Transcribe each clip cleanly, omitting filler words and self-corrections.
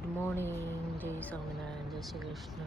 Good morning, જય સ્વામિનારાયણ, જય શ્રી કૃષ્ણ.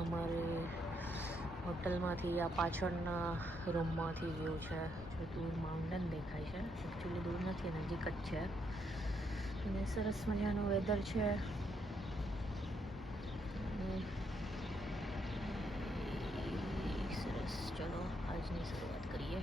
અમારે હોટલમાંથી આ પાછળના રૂમમાંથી વ્યૂ છે. જો દૂર માઉન્ટેન દેખાય છે, એકચ્યુઅલી દૂર નથી, નજીક જ છે. અને સરસ મજાનું વેધર છે. સરસ, ચલો આજની શરૂઆત કરીએ.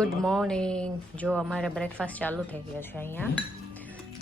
Good morning. જો અમારે બ્રેકફાસ્ટ ચાલુ થઈ ગયો છે અહીંયા.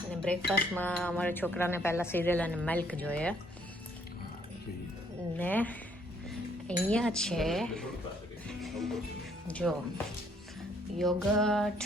અને બ્રેકફાસ્ટમાં અમારા છોકરાને પહેલાં સિરિયલ અને મિલ્ક જોઈએ. ને અહીંયા છે જો યોગર્ટ,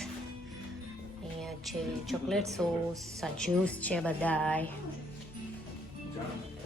અહીંયા છે ચોકલેટ સોસ, આ જ્યુસ છે બધાય,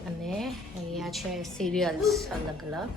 અને અહીંયા છે સિરિયલ્સ અલગ અલગ,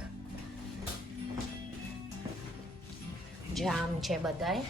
જામ છે બધાય,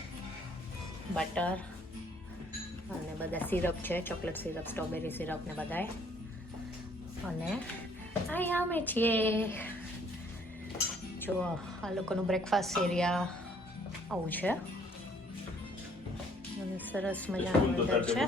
બટર અને બધા સિરપ છે, ચોકલેટ સિરપ, સ્ટ્રોબેરી સિરપ ને બધાય. અને અહીંયા અમે છીએ. જો આ લોકોનું બ્રેકફાસ્ટ એરિયા આવું છે અને સરસ મજાનું વેધર છે.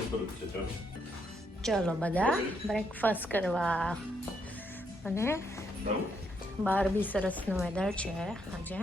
ચલો બધા બ્રેકફાસ્ટ કરવા. અને બહાર બી સરસનું વેધર છે આજે.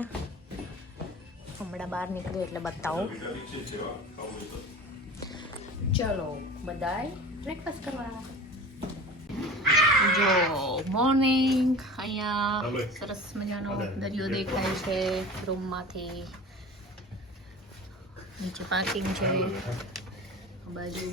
હમણાં બહાર નીકળી એટલે બતાવું. ચલો બધાય બ્રેકફાસ્ટ કરવા. જો મોર્નિંગ, અહીંયા સરસ મજાનો દરિયો દેખાય છે રૂમમાંથી. નીચે પાર્કિંગ છે, આ બાજુ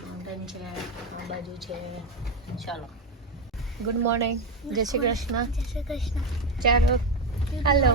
માઉન્ટેન છે, આ બાજુ છે. ચાલો, ગુડ મોર્નિંગ, જય શ્રી કૃષ્ણ. જય શ્રી કૃષ્ણ. ચાલો, હાલો.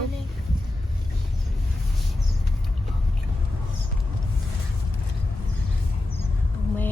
અમે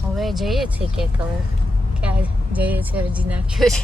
હવે જઈએ છીએ કે કહું ક્યાં જઈએ છીએ, હજી નાખ્યો છે.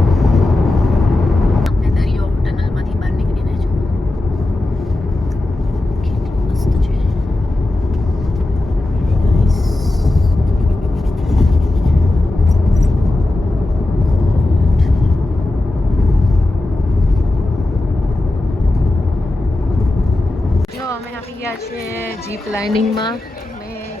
છે જીપ લાઇનિંગમાં. મેં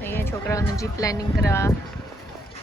અહીંયા છોકરાઓને જીપ લાઇનિંગ કરાવવા.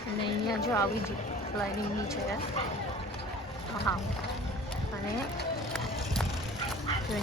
અને અહીંયા જો આવી જીપ લાઇનિંગની છે. હા, અને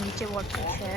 નીચે વોટર છે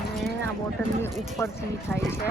અને આ બોટલની ઉપરથી થાય છે.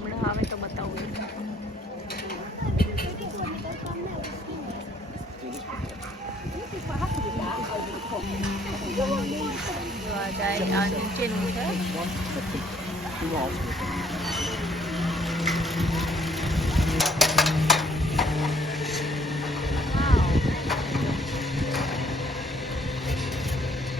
હમણાં આવે તો બતાવું. આ નીચેનું છે.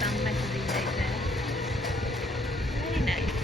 સામે સુધી જાય છે. Very nice.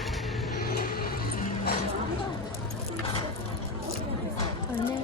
અને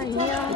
અહીંયા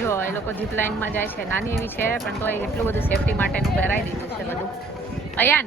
જો એ લોકો જીપ લાઇનમાં જાય છે. નાની એવી છે પણ તો એટલું બધું સેફટી માટેનું પહેરાવી દીધું છે બધું. અયાન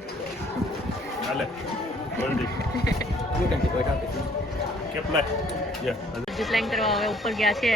જીપ લાઇન કરવા હવે ઉપર ગયા છે.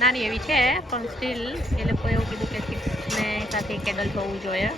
નાની એવી છે પણ સ્ટીલ એ લોકો એવું કીધું કે 6 ને સાથે એક એડલ્ટ હોવું જોઈએ.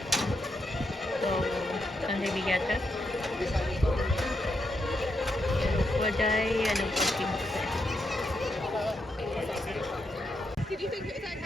તો સંજય બી ગયા છે ઉપર જાય અને ઉપરથી મૂકશે.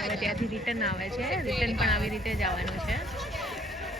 હવે ત્યાંથી રિટર્ન આવે છે. રિટર્ન પણ આવી રીતે જ આવવાનું છે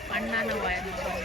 પણ નાના વાયરમાં.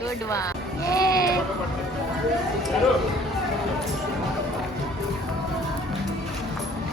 Good one.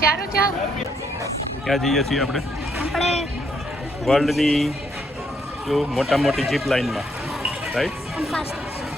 ચાલો ચાલ. ક્યાં જઈએ છીએ આપણે? વર્લ્ડની જો મોટા મોટી જીપ લાઇનમાં, રાઈટ?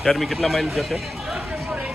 ચાર્મી કેટલા માઇલ જશે?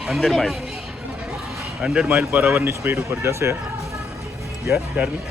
100 માઇલ. 100 માઇલ પર અવરની સ્પીડ ઉપર જશે. યસ ચાર્મી?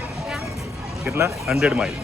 કેટલા? 100 માઇલ,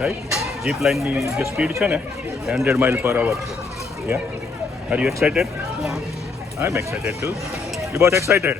રાઈટ? જીપ લાઇનની જે સ્પીડ છે ને 100 માઇલ પર અવર છે. Yeah, are you excited? I am excited too. You both excited?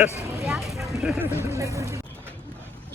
Yes.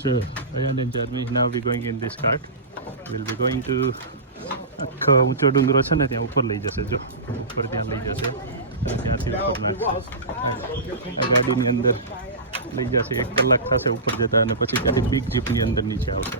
So, Ayan and Jeremy, now we're going in this cart. We'll be going to આખો ઊંચો ડુંગરો છે ને ત્યાં ઉપર લઈ જશે. જો ઉપર ત્યાં લઈ જશે અને ત્યાંથી ઉપર ગાડીની અંદર લઈ જશે. 1 કલાક થશે ઉપર જતા અને પછી ત્યાંથી બિગ જીપની અંદર નીચે આવશે.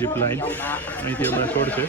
જીપ લાઇન અહીંથી હમણાં છોડશે.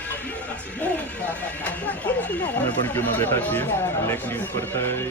અમે પણ ક્યુમાં બેઠા છીએ લેકની ઉપર થઈ.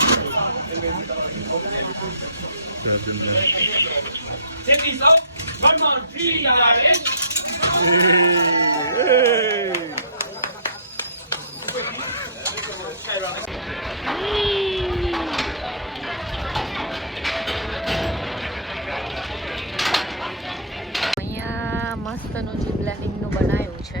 મસ્તનું જીપ લાઇનિંગનું બનાવ્યું છે.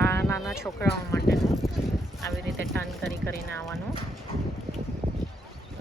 આ નાના છોકરાઓ માટેનું આવી રીતે ટર્ન કરીને આવવાનું.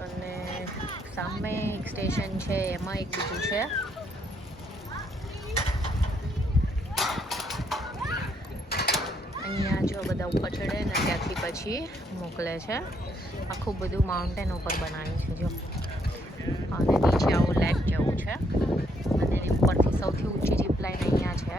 અને સામે એક સ્ટેશન છે એમાં એક બીજું છે. અહીંયા જો બધા ઉપર ચડે ને ત્યાંથી પછી મોકલે છે. આખું બધું માઉન્ટેન ઉપર બનાવ્યું છે જો. અને નીચે આવું લેક જેવું છે અને એની ઉપરથી સૌથી ઊંચી જીપ લાઇન અહીંયા છે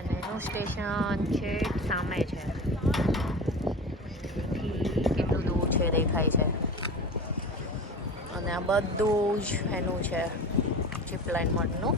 અને એનું સ્ટેશન છે સામે છે. એથી કેટલું દૂર છે દેખાય છે. અને આ બધું જ એનું છે જીપ લાઇન માટેનું.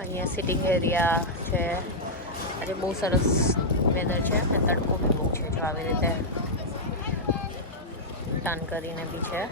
અહીંયા સિટિંગ એરિયા છે. આજે બહુ સરસ વેધર છે અને તડકો બી બહુ છે. જો આવી રીતે ટર્ન કરીને બી છે.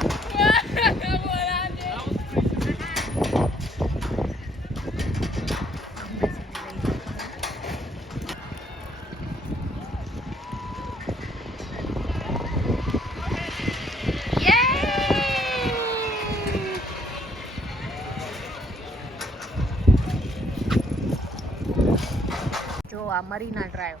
આ મરીના ડ્રાઈવ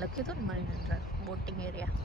લખ્યું હતું ને મરીના ડ્રાઈવ બોટિંગ એરિયા.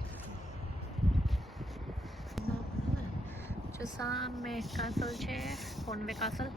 જો સામે કાસલ છે કોન્વે કાસલ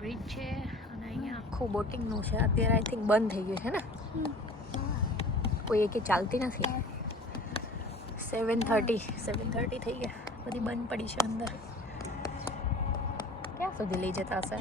બ્રિજ છે અને અહીંયા આખું બોટિંગનું છે. અત્યારે આઈ થિંક બંધ થઈ ગયું છે ને કોઈ એકે ચાલતી નથી. 7:30 થઈ ગયા બધી બંધ પડી છે અંદર. ક્યાં સુધી લઈ જતા હશે?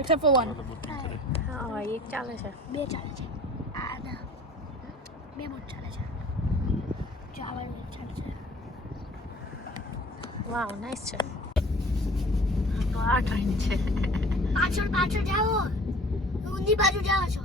except for one. હા એક ચાલે છે 2 ચાલે છે. બે બોટ ચાલે છે જવાનું ચાલે છે વાવ નાઈસ છે. તો આ ટ્રેન છે. પાછળ જાઓ ઊંધી બાજુ જાઓ છો